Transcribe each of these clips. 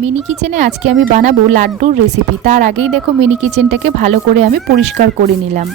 Mini কিচেনে আজকে আমি বানাবো লাড্ডুর রেসিপি। তার আগেই দেখো মিনি কিচেনটাকে ভালো করে আমি পরিষ্কার করে নিলাম।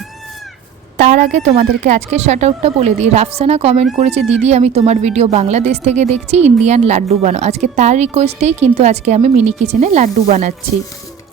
তার আগে তোমাদেরকে আজকে শাট আউটটা বলে দিই। রাফসানা কমেন্ট করেছে, দিদি আমি তোমার ভিডিও বাংলাদেশ থেকে দেখছি, ইন্ডিয়ান লাড্ডু বানাও। আজকে তার রিকোয়েস্টেই কিন্তু আজকে আমি মিনি কিচেনে লাড্ডু বানাচ্ছি।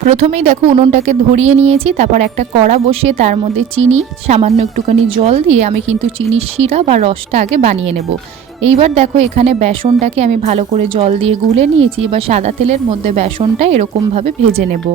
প্রথমেই দেখো উনুনটাকে ধরিয়ে নিয়েছি, তারপর একটা কড়া বসিয়ে তার মধ্যে চিনি, সামান্য একটুখানি জল দিয়ে আমি কিন্তু চিনির শিরা বা রসটা আগে বানিয়ে নেব। এইবার দেখো এখানে বেসনটাকে আমি ভালো করে জল দিয়ে গুলে নিয়েছি। এবার সাদা তেলের মধ্যে বেসনটা এরকমভাবে ভেজে নেব।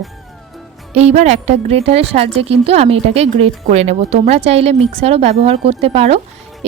এইবার একটা গ্রেটারের সাহায্যে কিন্তু আমি এটাকে গ্রেট করে নেব। তোমরা চাইলে মিক্সারও ব্যবহার করতে পারো।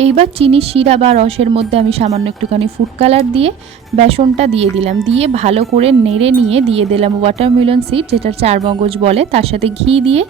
এইবার চিনির শিরা বা রসের মধ্যে আমি সামান্য একটুখানি ফুড কালার দিয়ে বেসনটা দিয়ে দিলাম। দিয়ে ভালো করে নেড়ে নিয়ে দিয়ে দিলাম ওয়াটারমেলন সিড, যেটা চারমগজ বলে, তার সাথে ঘি দিয়ে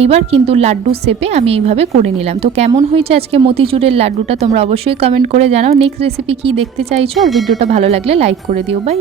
এইবার কিন্তু লাড্ডু শেপে আমি এইভাবে করে নিলাম। তো কেমন হয়েছে আজকে মতিচুরের লাড্ডুটা তোমরা অবশ্যই কমেন্ট করে জানাও। নেক্সট রেসিপি কী দেখতে চাইছো, আর ভিডিওটা ভালো লাগলে লাইক করে দিও। বাই।